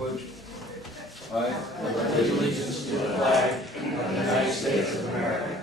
pledge. I pledge allegiance to the flag of the United States of America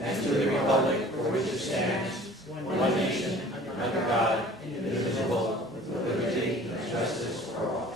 and to the republic for which it stands, one nation, under God, indivisible, with liberty and justice for all.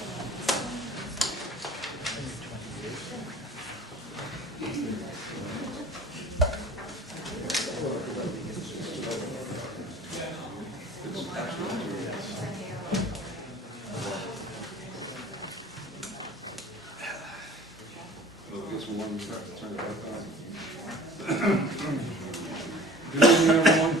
Good evening, everyone.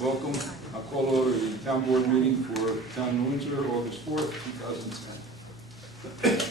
Welcome. I'll call over the town board meeting for Town of Windsor, August 4th, 2010.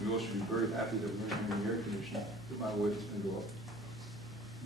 We all should be very happy that we're having air conditioning. That my wife has been off.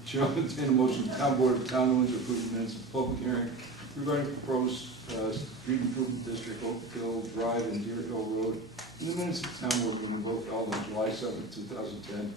Chair will entertain a motion. The town board of Town of Windsor approve the minutes of public hearing regarding proposed street improvement district, Oak Hill Drive and Deer Hill Road. In the minutes of the town board meeting both held on July 7th, 2010.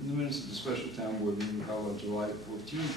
In the minutes of the special town board meeting held on July 14th,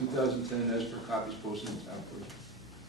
2010, as per copies posted in the town clerk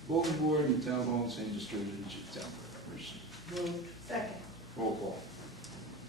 bulletin board and town hall and same distributed to the town clerk. Moved. Second. Roll call.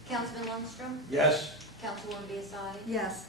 Councilman Lundstrom? Yes. Councilwoman Biassadi? Yes.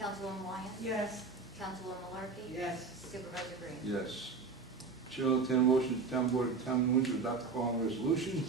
Councilwoman Wyatt? Yes. Councilwoman Malarkey? Yes. Supervisor Green? Yes. Chair will entertain a motion to town board of Town of Windsor adopt the following resolution.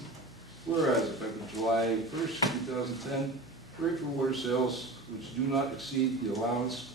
Whereas effective July 1st, 2010, rate for water sales which do not exceed the allowance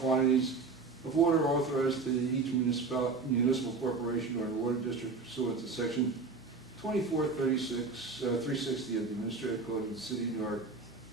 quantities of water authorized to each municipal corporation or water district pursuant to section 360 of the Administrative Code of the City of New York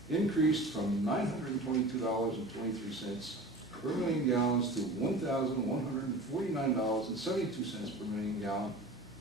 increased from $922.23 per million gallons to $1,149.72 per million gallon,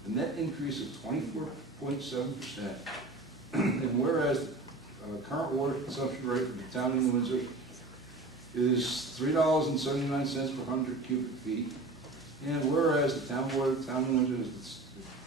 a net increase of 24.7%. And whereas current water consumption rate for the town of New Windsor is $3.79 per 100 cubic feet, and whereas the town board of the town of New Windsor has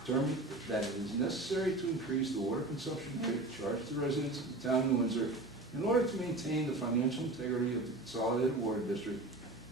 determined that it is necessary to increase the water consumption rate charged to residents of the town of New Windsor in order to maintain the financial integrity of the consolidated water district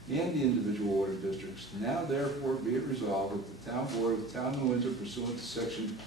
and the individual water districts, now therefore be it resolved that the town board of the town of New Windsor pursuant to section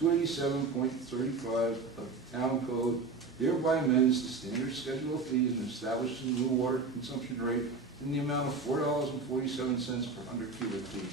287.35 of the town code hereby amends the standard schedule of fees and establishes a new water consumption rate in the amount of $4.47 per 100 cubic feet.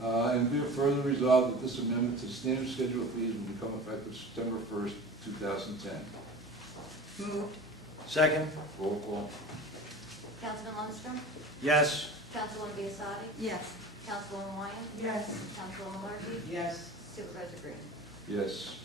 And be it further resolved that this amendment to the standard schedule of fees will become effective September 1st, 2010. Moved. Second. Roll call. Councilman Lundstrom? Yes. Councilwoman Biassadi? Yes. Councilwoman Wyatt? Yes. Councilwoman Malarkey? Yes. Supervisor Green? Yes.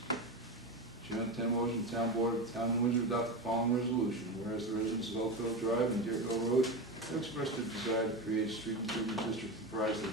Chair will entertain a motion, the town board of the town of Windsor adopt the following resolution. Whereas the residents of Oak Hill Drive and Deer Hill Road have expressed their desire to create a street improvement district comprised of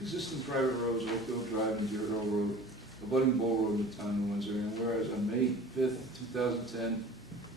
existing private roads, Oak Hill Drive and Deer Hill Road, abutting Bull Road in the town of Windsor. And whereas on May 5th, 2010,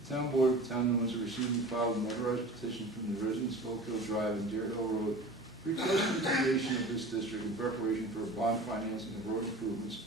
the town board of the town of Windsor received and filed a notarized petition from the residents of Oak Hill Drive and Deer Hill Road requesting the creation of this district in preparation for bond financing of road improvements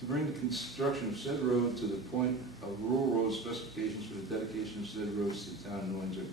to bring the construction of said road to the point of rural road specifications for the dedication of said roads to the town of New Windsor.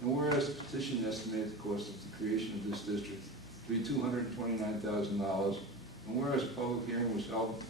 And whereas the petition estimated the cost of the creation of this district to be $229,000, and whereas a public hearing was held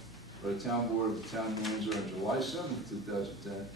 by the town board of the town of New Windsor on July 7th, 2010, at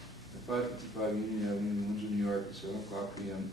555 Union Avenue in Windsor, New York, at 7:00 p.m.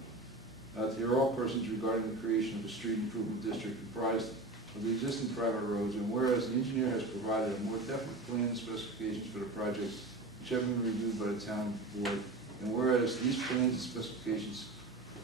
To hear all persons regarding the creation of a street improvement district comprised of the existing private roads, and whereas the engineer has provided a more definite plan and specifications for the project which have been reviewed by the town board, and whereas these plans and specifications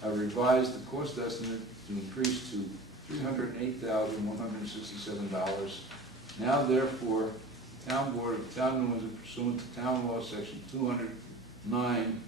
have revised the cost estimate to increase to $308,167. Now therefore, town board of the town of New Windsor pursuant to town law section 209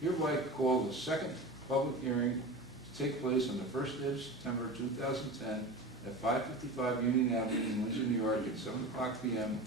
hereby calls a second public hearing to take place on the first day of September 2010 at 555 Union Avenue in Windsor, New York at 7:00 p.m.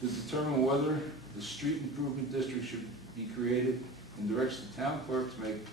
to determine whether the street improvement district should be created, and directs the town clerk to make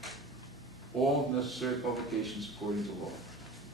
all necessary publications according to law.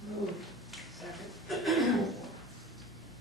Moved. Second. Roll call.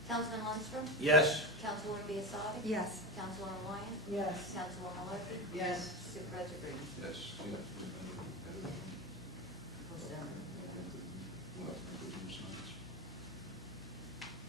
Councilman Lundstrom, Yes. Councilwoman Biassadi, Yes. Councilwoman Wyatt, Yes. Councilwoman Murphy, Yes. Supervisor Green. Yes. Yeah.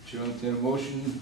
Chair will entertain a motion,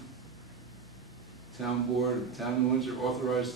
town board, town of New Windsor authorized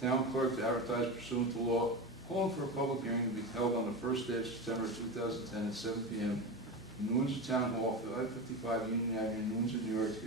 the town clerk to advertise pursuant to law, calling for a public hearing to be held on the first day of September 2010 at 7 p.m. in New Windsor Town Hall, 555 Union Avenue, New Windsor, New York.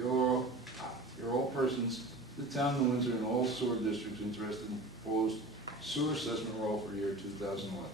Here are all persons, the town of New Windsor, and all sewer districts interested in proposed sewer assessment roll for year 2011.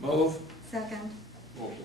Move. Second. Roll call.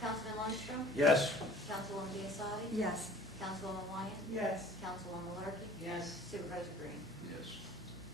Councilman Lundstrom, Yes. Councilwoman Biassadi, Yes. Councilwoman Wyatt, Yes. Councilwoman Murphy, Yes. Supervisor Green. Yes.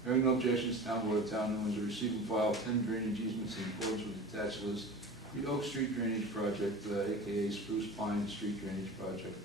Hearing no objections, town board of town of New Windsor receive and file 10 drainage easements in accordance with the attached list. The Oak Street Drainage Project, AKA Spruce Pine Street Drainage Project.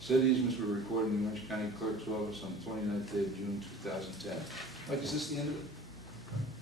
Said easements were recorded in the Orange County Clerk's Office on the 29th day of June 2010. Mike, is this the end of it?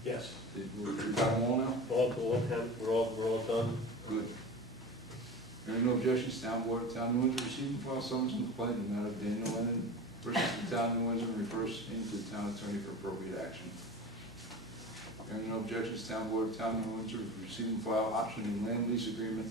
Yes. We got them all now? We're all done. Good. Hearing no objections, town board of town of New Windsor receive and file summons and complaint in the matter of Daniel Lennon versus the town of New Windsor and refers into the town attorney for appropriate action. Hearing no objections, town board of town of New Windsor receive and file option and land lease agreement,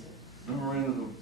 memorandum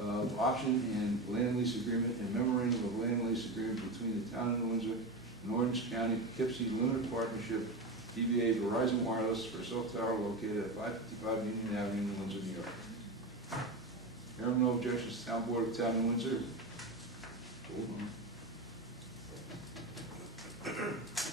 of option and land lease agreement, and memorandum of land lease agreement between the town of New Windsor and Orange County Poughkeepsie Limited Partnership, DBA Verizon Wireless, for a cell tower located at 555 Union Avenue, New Windsor, New York. Hearing no objections, town board of town of Windsor. Hold on.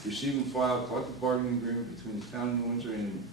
Receive and file collective bargaining agreement between the town of New Windsor and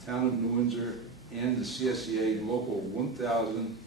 the town of New Windsor and the CSEA Local 1000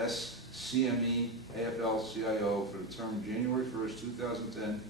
AFSCME AFL-CIO for the term January 1st, 2010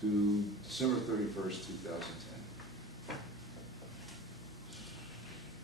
to December 31st, 2010.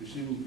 Receiving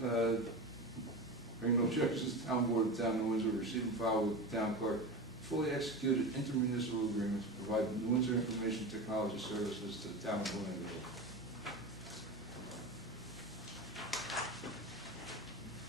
hearing no objections, town board of town of New Windsor receive and file with the town clerk fully executed intermunicipal agreement to provide New Windsor Information Technology Services to the town of New Windsor.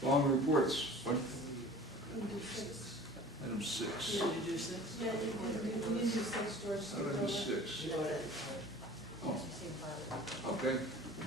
Following reports. Item 6. You want to do six? Yeah, you do six, George. Item 6. Oh, Receive and file. okay.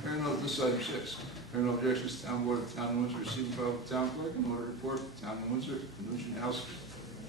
Hearing no, this is item 6. Hearing no objections, town board of town of Windsor receive and file with the town clerk and order report, town of Windsor, Nugent House,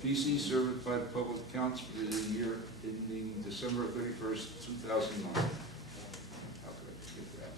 PC certified public accounts for the year ending December 31st, 2009. How could I forget that?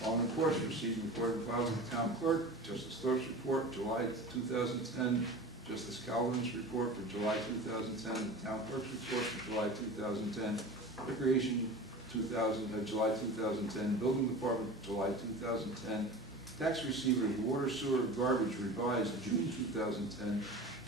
Following reports received and reported and filed with the town clerk, Justice Thorpe's report, July 2010, Justice Calvin's report for July 2010, the town clerk's report for July 2010, Recreation July 2010, Building Department, July 2010, Tax Receivers, Water, Sewer, Garbage, revised June 2010,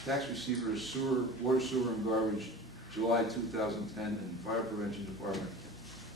Tax Receivers, Sewer, Water, Sewer, and Garbage, July 2010, and Fire Prevention Department,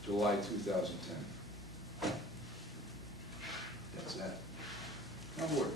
July 2010. That's that. Now, board.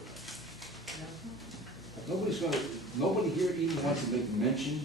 Nobody here even wants to make mention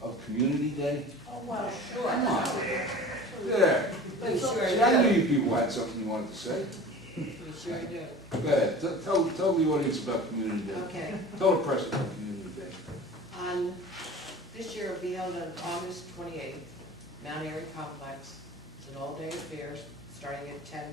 of Community Day? Oh, well, sure. Come on. There. See, I knew you people had something you wanted to say. We sure do. Go ahead, tell the audience about Community Day. Okay. Tell the press about Community Day. This year will be held on August 28th, Mount Airy Complex. It's an all-day affair, starting at 10,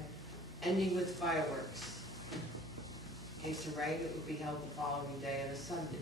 ending with fireworks. In case of rain, it will be held the following day on a Sunday.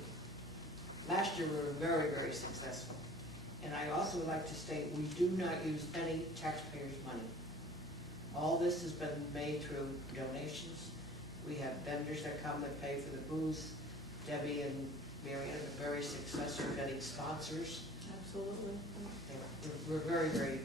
Last year, we were very, very successful. And I also would like to state, we do not use any taxpayers' money. All this has been made through donations. We have vendors that come that pay for the booths. Debbie and Mary have been very successful getting sponsors. Absolutely. We're very, very,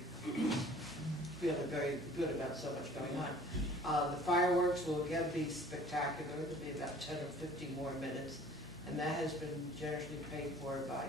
feeling very good about so much going on. The fireworks will again be spectacular. There'll be about 10 or 15 more minutes. And that has been generously paid for by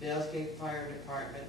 the Ellsgate Fire Department,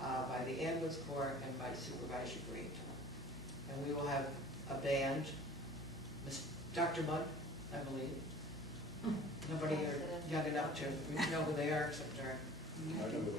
by the Ambulance Corps, and by Supervisor Green. And we will have a band, Dr. Mudd, I believe. Nobody here young enough to know who they are except our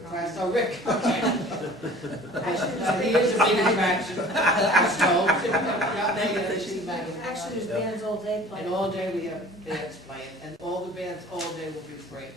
I saw Rick, okay. Actually, He is a big attraction, I was told. Not Megan, I see Megan. Actually, there's bands all day And playing. all day we have bands playing, and all the bands all day will be free.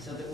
So that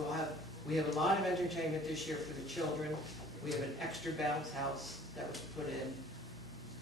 we have a lot of entertainment this year for the children. We have an extra bounce house that was put in.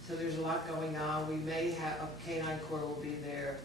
So there's a lot going on. We may have, a canine corps will be there.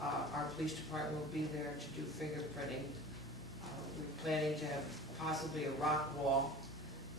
Our police department will be there to do fingerprinting. We're planning to have possibly a rock wall.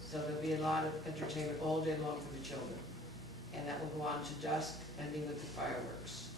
So there'll be a lot of entertainment all day long for the children. And that will go on to dusk, ending with the fireworks.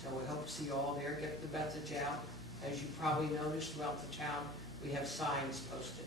So we hope to see you all there, get the message out. As you probably noticed throughout the town, we have signs posted.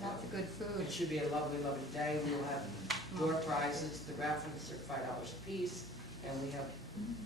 Lots of good food. It should be a lovely, lovely day. We will have door prizes. The raffles are $5 a piece. And we have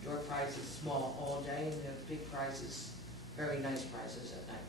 door prizes small all day, and we have big prizes, very nice prizes at night.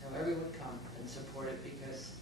So everyone come and support it because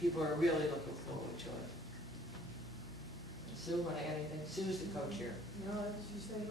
people are really looking forward to it. Sue, want to add anything? Sue's the co-chair. No, as you said,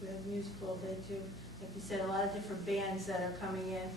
we have music all day too. Like you said, a lot of different bands that are coming in.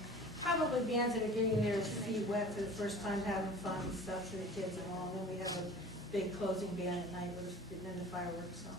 Probably bands that are getting their feet wet for the first time, having fun and stuff for the kids and all. And then we have a big closing band at night with, and then the fireworks, so.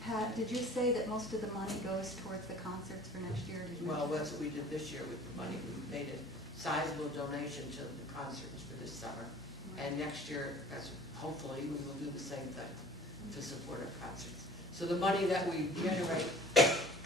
Pat, did you say that most of the money goes towards the concerts for next year? Did you Well, mention that's what we did this year with the money. We made a sizable donation to the concerts for this summer. And next year, hopefully, we will do the same thing to support our concerts. So the money that we generate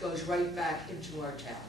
goes right back into our town.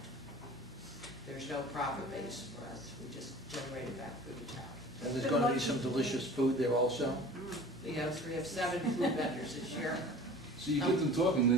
There's no profit base for us. We just generate it back through the town. And there's gonna be some delicious food there also? Yes, we have 7 food vendors this year. So you get them talking,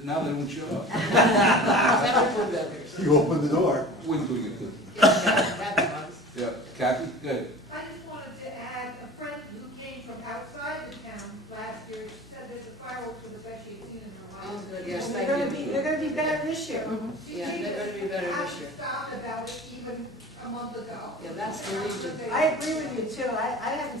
now they won't show up. 7 food vendors. You open the door. When do we get them? Happy ones. Yeah, Kathy, good. I just wanted to add, a friend who came from outside the town last year said that the fireworks were the best she'd seen in her Oh, life. good, yes, They're thank gonna you. they're gonna be better this year. She Yeah, they're gonna be better this year. She stopped about it even a month ago. Yeah, that's the reason. I agree with you too. I haven't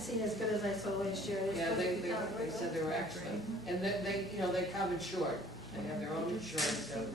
seen as good as I saw last year. It's Yeah, supposed to they be kind of said they were excellent. And they come insured. They have their own insurance, so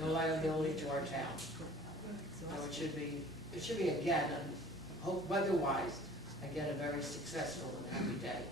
no liability to our town. So it should be again, weather-wise, again, a very successful and happy day.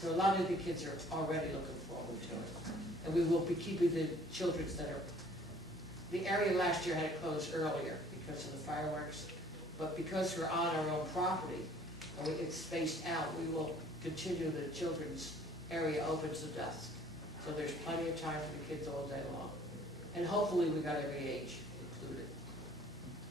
So a lot of the kids are already looking forward to it. And we will be keeping the children's that are, the area last year had to close earlier because of the fireworks. But because we're on our own property, and it's spaced out, we will continue the children's area open to dusk. So there's plenty of time for the kids all day long. And hopefully we got every age included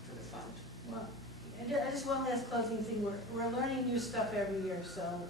for the fund. Well, and just one last closing thing, we're learning new stuff every year, so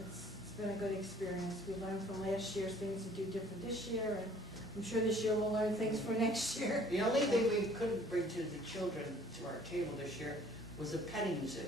it's been a good experience. We learned from last year's things to do different this year, and I'm sure this year we'll learn things for next year. The only thing we couldn't bring to the children to our table this year was a petting zoo.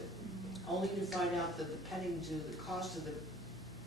Only to find out that the petting zoo, the cost of the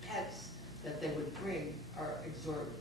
pets that they would bring are exorbitant.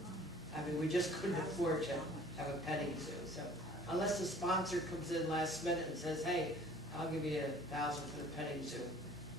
I mean, we just couldn't afford to have a petting zoo. So unless the sponsor comes in last minute and says, hey, I'll give you $1,000 for the petting zoo.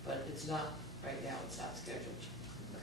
But it's not, right now, it's not scheduled.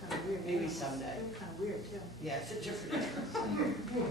Kind of weird. Maybe someday. They were kind of weird too. Yeah, it's a different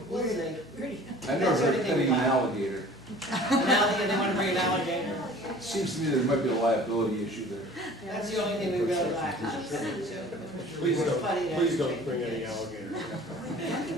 We'll see. Weird. I never heard of petting an alligator. They want to bring an alligator. Seems to me there might be a liability issue there. That's the only thing we really lack. Please Please don't bring any alligators.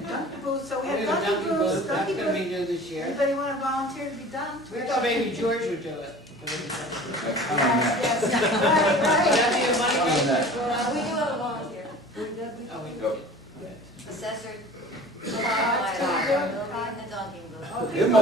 Dunkin' booths, so we We have have a Dunkin' Dunkin' booths, booth, that's Dunkin' gonna be booths. new this year. Anybody want to volunteer to be done? We thought maybe George would do it. Yes, right, Would that be a money Other than that. We do have a volunteer, Oh, we Yep. assessor. Todd. They'll be in the dunking booth. Oh, Him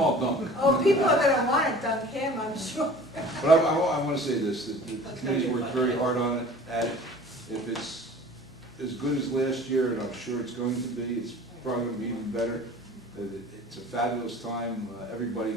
I'll dunk. Oh, people are gonna want to dunk him, I'm sure. But I want to say this, that the committee's worked very hard on it, at it. If it's as good as last year, and I'm sure it's going to be, it's probably going to be even better. It's a fabulous time. Everybody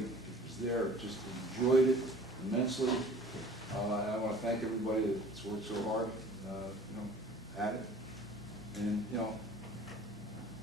was there, just enjoyed it immensely. And I want to thank everybody that's worked so hard, at it. And,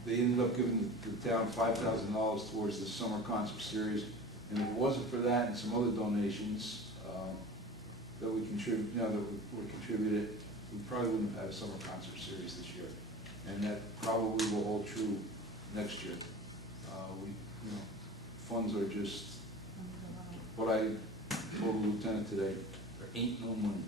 they ended up giving the town $5,000 towards the summer concert series. And if it wasn't for that and some other donations that we contribute, that were contributed, we probably wouldn't have had a summer concert series this year. And that probably will hold true next year. Funds are just But I told the lieutenant today, there ain't no money.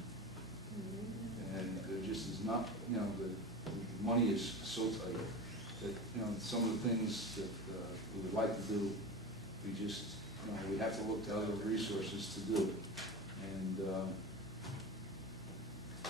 And there just is not, you know, the money is so tight that, you know, some of the things that we would like to do, we just, you know, we have to look to other resources to do.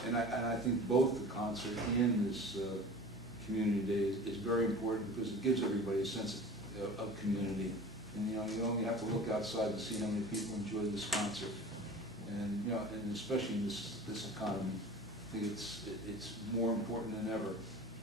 And I think both the concert and this community day is very important because it gives everybody a sense of community. And, you know, you only have to look outside to see how many people enjoy this concert. And, you know, and especially in this economy, I think it's more important than ever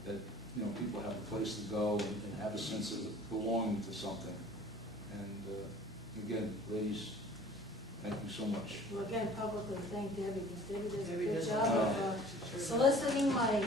that, you know, people have a place to go and have a sense of belonging to something. And again, ladies, thank you so much. Well, again, publicly thank Debbie, because Debbie does a Debbie good does job a of soliciting money.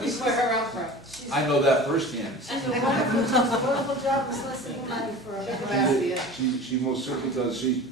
We swear her out for. She's I know that firsthand. she's a wonderful job of soliciting money for Check us. her out, yeah. She most certainly does. She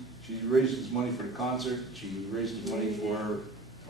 raises money for the concert. She raises money for,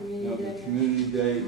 you know, the Community day. community day.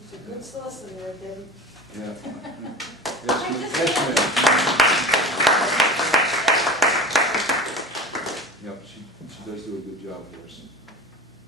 She's a good solicitor, Debbie. Yeah. Yep, she does do a good job for us.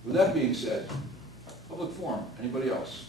With that being said, public forum, anybody else?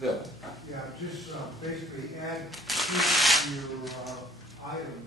Bill? Yeah, just basically add to your item,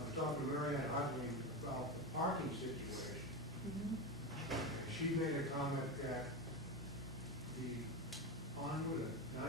I was talking to Mary Ann Hudley about the parking situation. She made a comment that on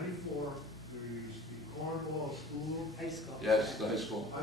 94, there's the Cornwall School, High school. Yes, the high school.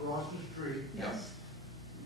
across the street, Yes.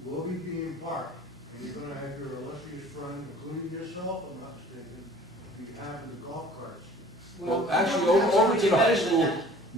will be being parked. And you're gonna have your illustrious friend, including yourself, I'm not mistaken, be having the golf carts. Well, actually, over to the high school,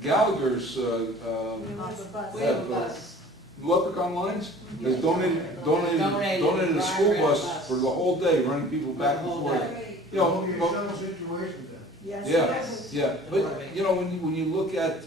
Gallagher's, We have a bus. We have a bus. Leprechaun Lines has donated a school bus for the whole day, running people back and forth. You It'll be a know, shuttle situation then. Yes, yeah, yes. yeah, but, you know, when you look at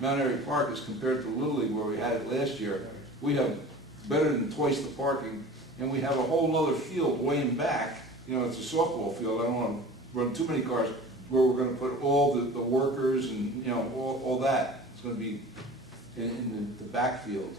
Mount Airy Park as compared to Little League where we had it last year, we have better than twice the parking, and we have a whole other field way in back. You know, it's a softball field, I don't wanna run too many cars, where we're gonna put all the workers and, you know, all that. It's gonna be in the backfield.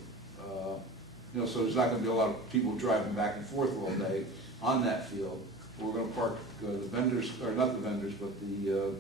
You know, so there's not gonna be a lot of people driving back and forth all day on that field. We're gonna park the vendors, or not the vendors, but the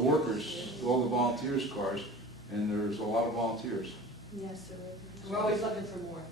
workers, all the volunteers' cars, and there's a lot of volunteers. Yes, there is. We're always looking for more.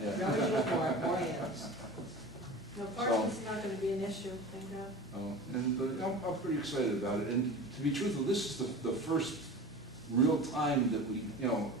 Yeah. We're always looking for more hands. No, parking's not gonna be an issue, thank God. And I'm pretty excited about it. And to be truthful, this is the first real time that we, you know,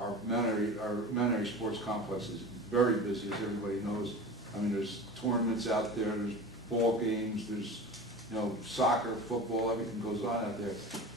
our Mount Airy Sports Complex is very busy, as everybody knows. I mean, there's tournaments out there, there's ball games, there's, you know, soccer, football, everything goes on out there.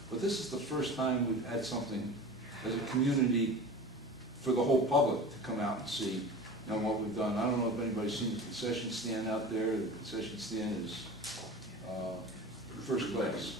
But this is the first time we've had something as a community for the whole public to come out and see, you know, what we've done. I don't know if anybody's seen the concession stand out there. The concession stand is first class.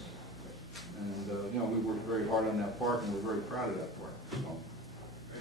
And, you know, we worked very hard on that park, and we're very proud of that park. So,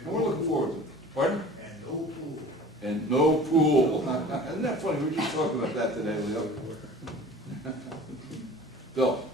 and we're looking forward to it. Pardon? And no pool. And no pool. Isn't that funny? We were just talking about that today, Leo. Bill?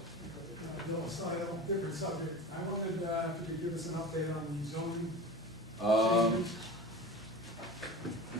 Bill, sorry, different subject. I wanted, if you could give us an update on the zoning changes.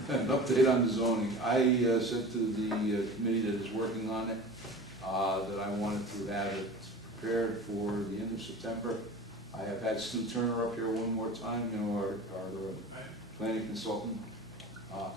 An update on the zoning. I said to the committee that is working on it that I wanted to have it prepared for the end of September. I have had Stu Turner up here one more time, you know, our planning consultant.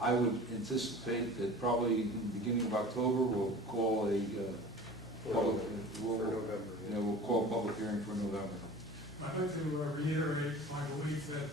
I would anticipate that probably in the beginning of October, we'll call a public, we'll call a public hearing for November. I'd like to reiterate my belief that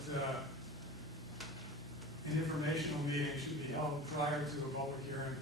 an informational meeting should be held prior to a public hearing.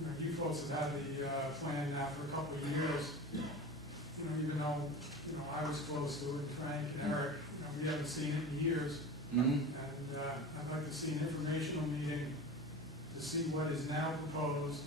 You know, you folks have had the plan now for a couple of years. You know, even though, you know, I was close to it, Frank and Eric, you know, we haven't seen it in years. Mm-hmm. And I'd like to see an informational meeting to see what is now proposed,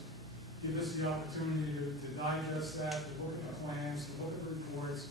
give us the opportunity to digest that, to look at the plans, to look at the reports,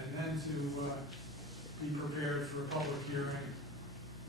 and then to be prepared for a public hearing,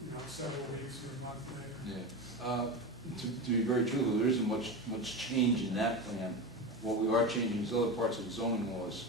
you know, several weeks or a month later. Yeah. To be very truthful, there isn't much change in that plan. What we are changing is other parts of the zoning laws.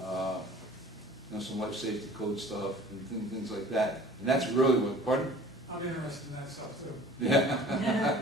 You know, some life safety code stuff and things like that. And that's really what, pardon? I'm interested in that stuff too. Yeah.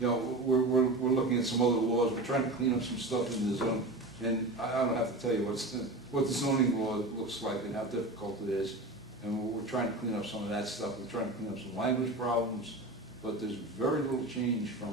You know, we're looking at some other laws, we're trying to clean up some stuff in the zone, and I don't have to tell you what the zoning law looks like and how difficult it is. And we're trying to clean up some of that stuff, we're trying to clean up some language problems, but there's very little change from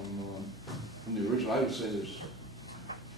the original. I would say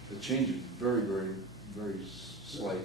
the change is very, very, very slight.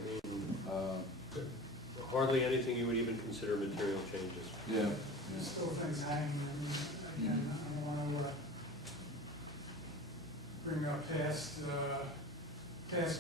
Hardly anything you would even consider material changes. Yeah. There's still things hanging, I mean, again, I don't wanna bring up past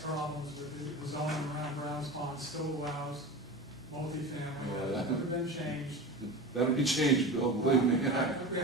problems with the zoning around Browns Pond still allows multifamily, Yeah. that's never been changed. That'll be changed, Bill, believe me. I have to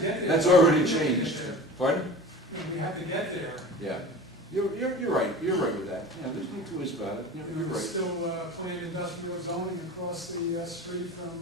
get there. That's already We have to get changed. there. Pardon? We have to get there. Yeah. You're right with that. Yeah, there's no two ways about it. You're There's right. still planned industrial zoning across the street from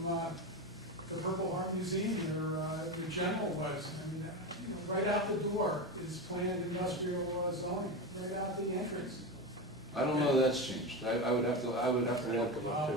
the Purple Heart Museum, where the general was. I mean, right out the door is planned industrial zoning, right out the entrance. I don't know that's changed. I would have to look.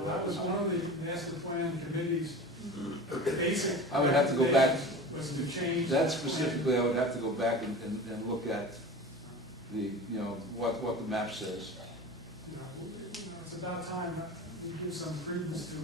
That was one of the master plan committee's basic. I would have to go back. Was to change. That plan. specifically, I would have to go back and look at the, what the map says. It's about time that we give some credence to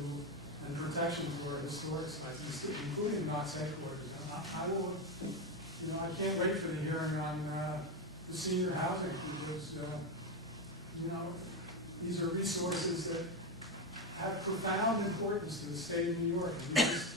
and protection to our historic sites, including Knox headquarters. And I will, I can't wait for the hearing on the senior housing, because, these are resources that have profound importance to the state of New York. And we just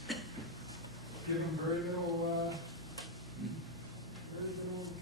give them very little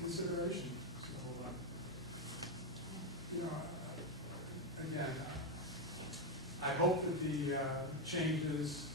consideration. So, again, I hope that the changes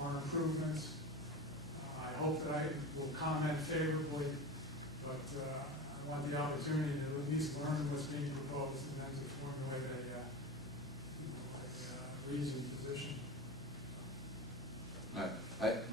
are improvements. I hope that I will comment favorably, but I want the opportunity to at least learn what's being proposed and then to formulate a reasoned position.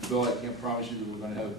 Bill, I can't promise you that we're gonna have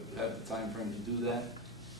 the time frame to do that,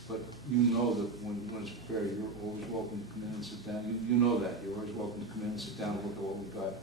but you know that when it's prepared, you're always welcome to come in and sit down. You know that. You're always welcome to come in and sit down and look at what we've got.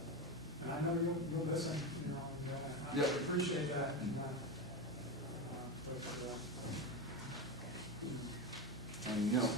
And I know you'll listen, and I Yep. appreciate that. And, but, And, I'll move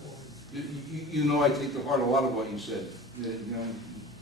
forward. you I take to heart a lot of what you said.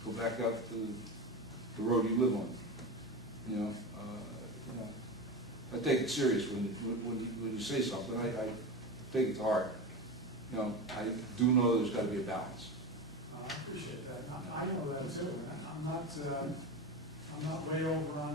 Go back out to the road you live on. I take it serious when you say something. I take it to heart. I do know there's got to be a balance. I appreciate that. I know that too. I'm not way over on,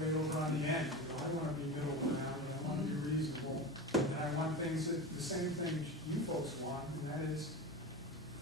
way over on the end. I want to be middle ground, and I want to be reasonable, and I want things the same things you folks want, and that is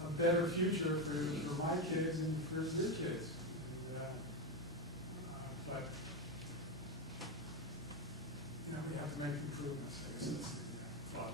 a better future for my kids and for your kids. But we have to make improvements. I guess that's the thought.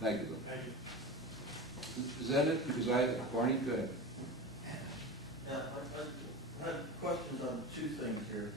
Thank you, Bill. Thank you. Is that it? Because Barney, go ahead. Yeah, I had questions on two things here.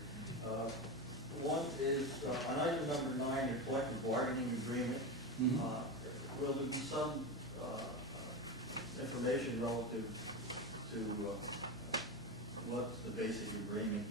One is, on item number 9, your collective bargaining agreement, will there be some information relative to what's the basic agreement,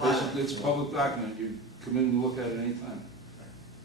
Basically, it's a public document. You come in and look at it anytime.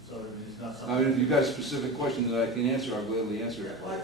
So it's not something. I mean, if you've got a specific question that I can answer, I'll gladly answer it. Well,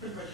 pretty much,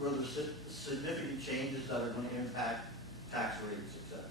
were there significant changes that are going to impact tax rates, et cetera?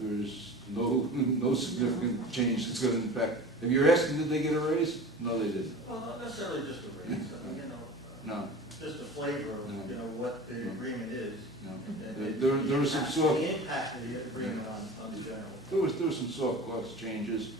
There's no significant change that's going to impact. If you're asking, did they get a raise? No, they didn't. Well, not necessarily just a raise, No, just a flavor of, what the agreement is. no. And There was some soft. the impact of the agreement on the general. There was some soft cost changes.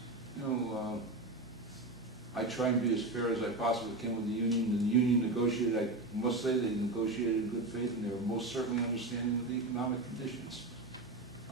I try and be as fair as I possibly can with the union, and the union negotiated. I must say they negotiated in good faith, and they were most certainly understanding of the economic conditions.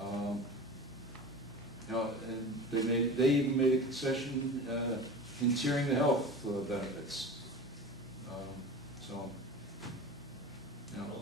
And they even made a concession in tiering the health benefits.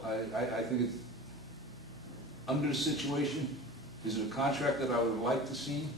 I think it's under the situation. Is it a contract that I would like to see?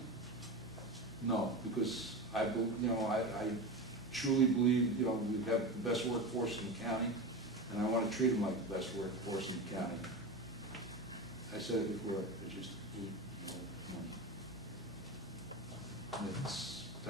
No, because I truly believe, we have the best workforce in the county, and I want to treat them like the best workforce in the county. I said it before, it's just,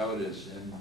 how it is, and,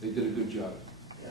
they did a good job. Yeah,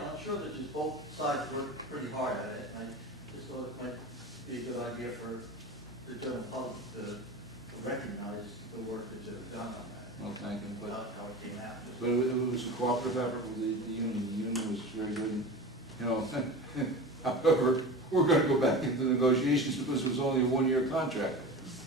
I'm sure that just both sides worked pretty hard at it, and I just thought it might be a good idea for the general public to recognize the work that you've done on that, Well, thank you, but how it came out. But it was a cooperative effort with the union. The union was very good. However, we're gonna go back into negotiations because it was only a one-year contract.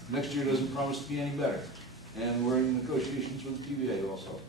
Next year doesn't promise to be any better. And we're in negotiations with the TVA also.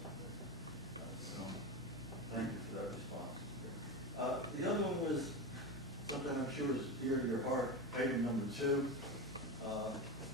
So, Thank you for that response. The other one was something I'm sure is dear to your heart, item number 2.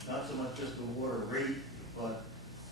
Not so much just the water rate, but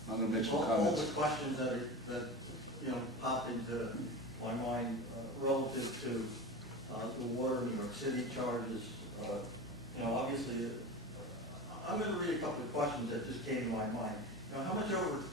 I'm gonna make some all comments. the questions that pop into my mind relative to the water in New York City charges. Obviously, I'm going to read a couple of questions that just came to my mind. How much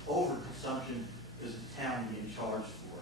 overconsumption is the town being charged for?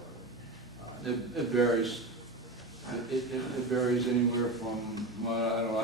It varies. It varies anywhere from, I don't know,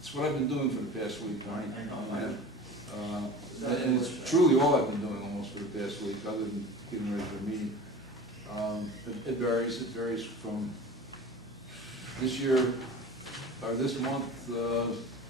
it's what I've been doing for the past week. I know. And it's truly all I've been doing almost for the past week, other than getting ready for the meeting. It varies. It varies from this year, or this month,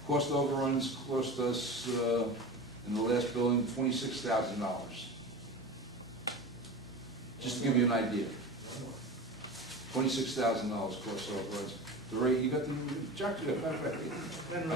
cost overruns cost us, in the last building, $26,000. Just to give you an idea. $26,000 cost overruns. The rate, you got the, Jack, I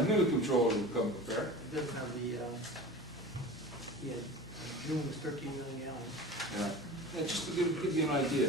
knew the controller would come prepared. It doesn't have the, June was 13 million gallons. Yeah, just to give you an idea.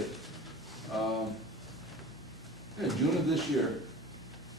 June of this year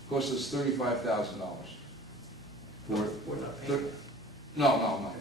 cost us $35,000. We're not paying that.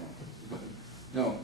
No.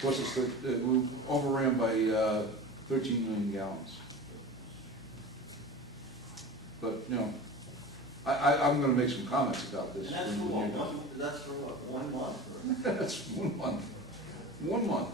Cost us, we overran by 13 million gallons. But, I'm gonna make some comments about this. And that's for what? That's for what, 1 month? Or? That's 1 month. 1 month.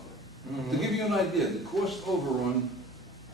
To give you an idea, the cost overrun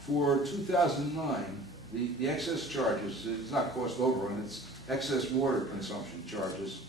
for 2009, the excess charges, it's not cost overrun, it's excess water consumption charges,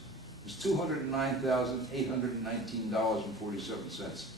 is $209,819.47. That's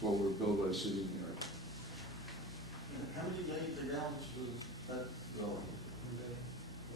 what we were billed by the city of New York. How many millions of gallons was that going?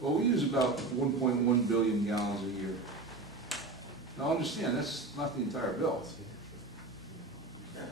Well, we use about 1.1 billion gallons a year. Now understand, that's not the entire bill. Yeah,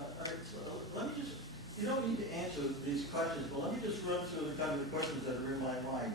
all right, so let me just, you don't need to answer these questions, but let me just run through the kind of the questions that are in my mind.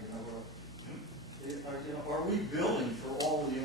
Are we billing for all the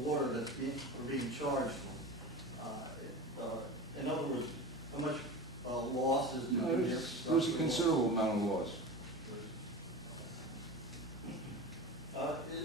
water that's being charged for? In other words, how much losses do we get? There's a considerable amount of loss.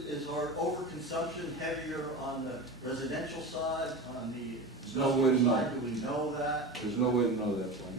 Is our overconsumption heavier on the residential side, on the There's no way to industrial know. side? Do we know that? There's no way to know that, Frank.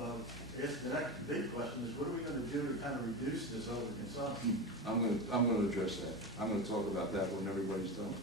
I guess the next big question is, what are we going to do to kind of reduce this overconsumption? I'm gonna address that. I'm gonna talk about that when everybody's done.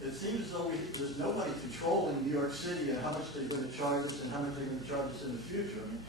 It seems as though there's nobody controlling New York City and how much they're going to charge us and how much they're going to charge us in the future. I mean,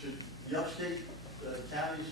should the upstate counties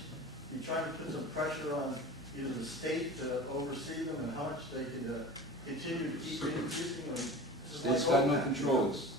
be trying to put some pressure on either the state to oversee them and how much they can continue to keep increasing? I mean, State's got no control. It's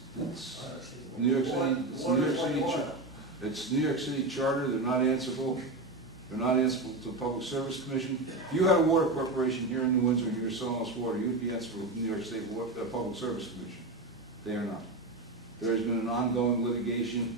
New York City. It's New York City charter. They're not answerable. They're not answerable to the Public Service Commission. If you had a water corporation here in New Windsor and you were selling us water, you would be answerable to the New York State Public Service Commission. They are not. There has been an ongoing litigation.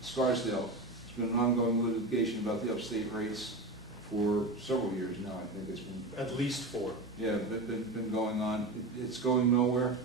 Scarsdale. There's been an ongoing litigation about the upstate rates for several years now. I think it's been At least 4. Yeah, been going on. It's going nowhere.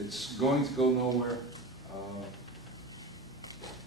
It's going to go nowhere.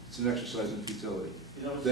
It's an exercise in futility. Go ahead.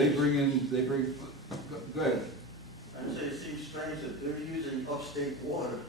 I would say it seems strange that they're using upstate water,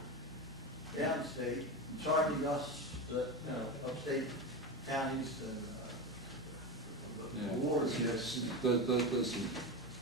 downstate, and charging us, upstate counties Yeah. and water. Yes. Listen.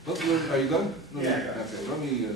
Are you done? Yeah. Okay. Let me.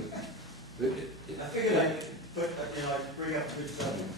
I figured I'd bring up a good subject.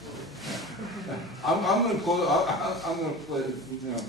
I'm gonna close, I'm gonna play, you know,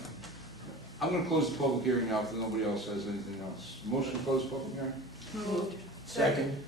I'm gonna close the public hearing now if nobody else has anything else. Motion to close the public hearing? Moved. Second.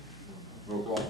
Roll call.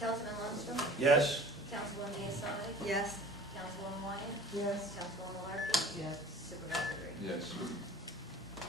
Councilman Lundstrom, Yes. Councilwoman Deasai, Yes. Councilwoman Wyatt, Yes. Councilwoman Larkin, Yes. Supervisor Green. Yes.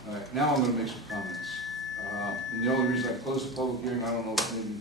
All right, now I'm gonna make some comments. And the only reason I closed the public hearing, I don't know if maybe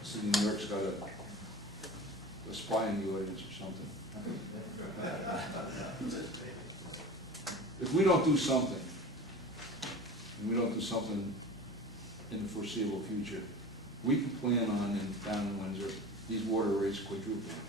the city of New York's got a spy in the audience or something. If we don't do something, and we don't do something in the foreseeable future, we can plan on in town in Windsor, these water rates quadrupling.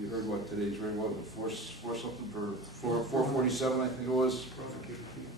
You heard what today's rate was, four something for 447, I think it was,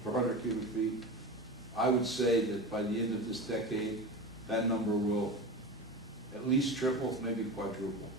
per 100 cubic feet. I would say that by the end of this decade, that number will at least triple, maybe quadruple.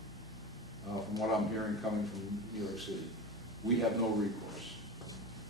From what I'm hearing coming from New York City, we have no recourse.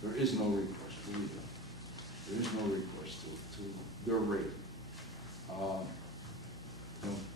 There is no recourse, believe it. There is no recourse to their rate.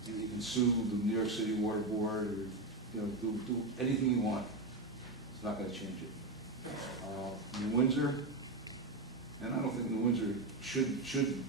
You can sue the New York City Water Board, or do anything you want. It's not going to change it. New Windsor, and I don't think New Windsor should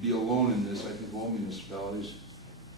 be alone in this. I think all municipalities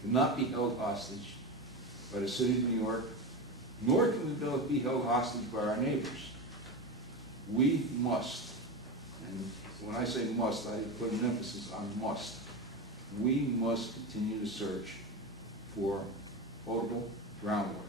cannot be held hostage by the city of New York, nor can we be held hostage by our neighbors. We must, and when I say must, I put an emphasis on must. We must continue to search for potable groundwater.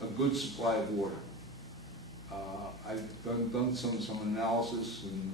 A good supply of water. I've done some analysis and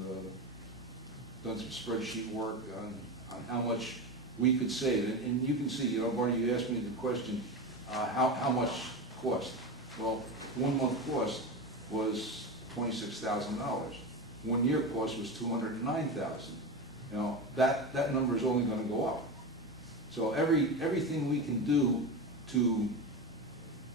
done some spreadsheet work on how much we could save. And you can see, Barney, you asked me the question, how much cost? Well, 1 month cost was $26,000. 1 year cost was $209,000. That number is only going to go up. So everything we can do to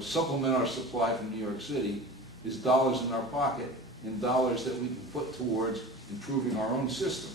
supplement our supply from New York City is dollars in our pocket and dollars that we can put towards improving our own system.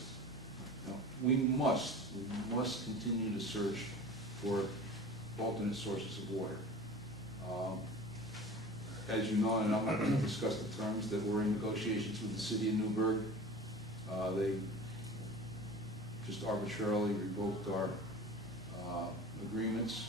We must continue to search for alternate sources of water. As you know, and I'm not going to discuss the terms, that we're in negotiations with the city of Newburgh. They just arbitrarily revoked our agreements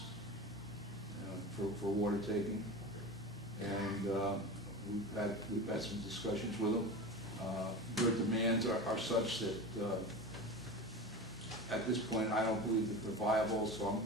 for water taking, and we've had some discussions with them. Their demands are such that at this point I don't believe that they're viable. So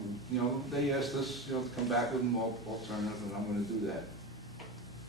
they asked us to come back with an alternative, and I'm going to do that.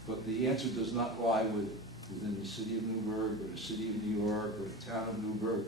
But the answer does not lie within the city of Newburgh or the city of New York or the town of Newburgh.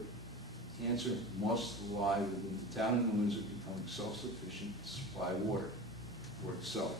The answer must lie within the town of New Windsor becoming self-sufficient to supply water for itself.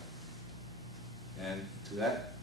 And to that,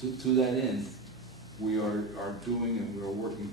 to that end, we are doing and we are working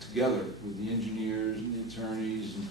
together with the engineers and the attorneys and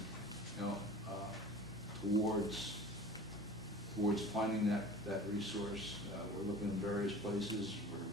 towards finding that resource. We're looking in various places. We're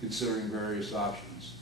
considering various options.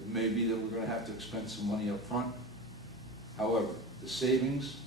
It may be that we're going to have to expend some money up front. However, the savings,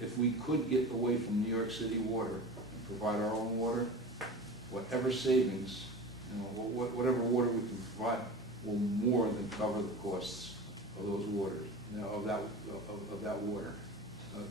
if we could get away from New York City water and provide our own water, whatever savings, whatever water we can provide will more than cover the costs of those waters, of that water.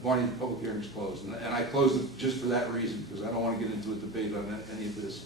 Barney, the public hearing is closed, and I closed it just for that reason, because I don't want to get into a debate on any of this.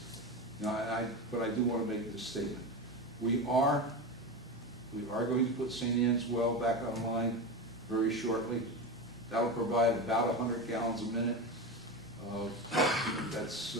But I do want to make this statement. We are going to put St. Anne's well back online very shortly. That will provide about 100 gallons a minute. That's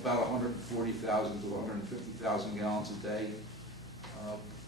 about 140,000 to 150,000 gallons a day.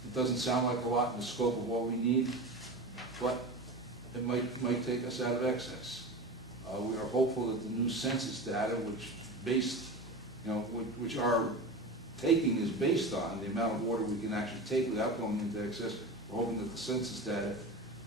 It doesn't sound like a lot in the scope of what we need, but it might take us out of excess. We are hopeful that the new census data, which our taking is based on, the amount of water we can actually take without going into excess, we're hoping that the census data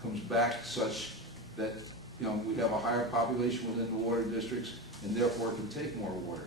comes back such that we have a higher population within the water districts and therefore can take more water.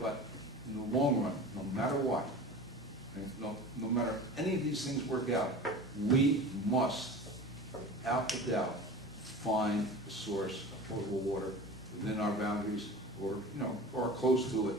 But in the long run, no matter what, no matter any of these things work out, we must without a doubt, find a source of potable water within our boundaries, or, you know, or close to it,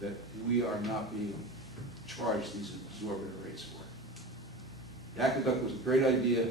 that we are not being charged these exorbitant rates for. The aqueduct was a great idea,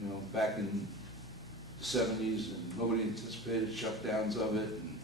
you know, back in the 70s, and nobody anticipated shutdowns of it, and,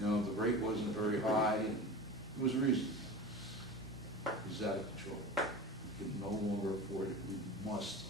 you know, the rate wasn't very high, and it was reasonable. It was out of control. We can no longer afford it. We must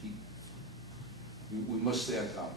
keep, we must stay on top of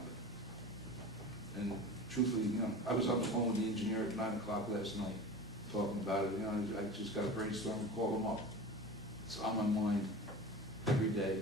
it. And truthfully, you know, I was on the phone with the engineer at 9 o'clock last night, talking about it. You know, I just got a brainstorm and called him up. It's on my mind every day,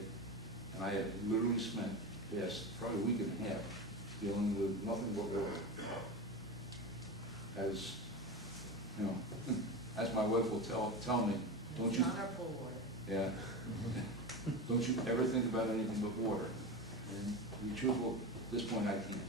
and I have literally spent the past probably a week and a half dealing with nothing but water. As, you know, as my wife will tell me, don't you, It's on our pool water. yeah, don't you ever think about anything but water. And to be truthful, at this point I can't.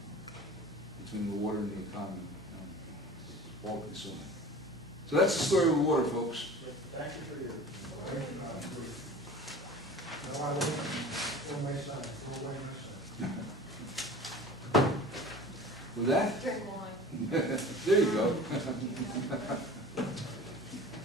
Between the water and the economy, you know, it's all consuming. So that's the story of the water, folks. Thank you for your. No, I won't waste time, no way, no sir. With that, Drink wine. there you go.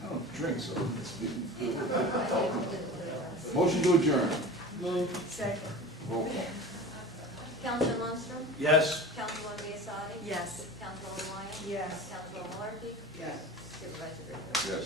I don't drink, so it's motion to adjourn. Second. Roll call. Councilor Lundstrom? Yes. Councilwoman Biassiatti? Yes. Councilwoman Wyatt? Yes. Councilwoman Markey? Yes. Supervisor Griffin? Yes.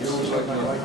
You always like my wife.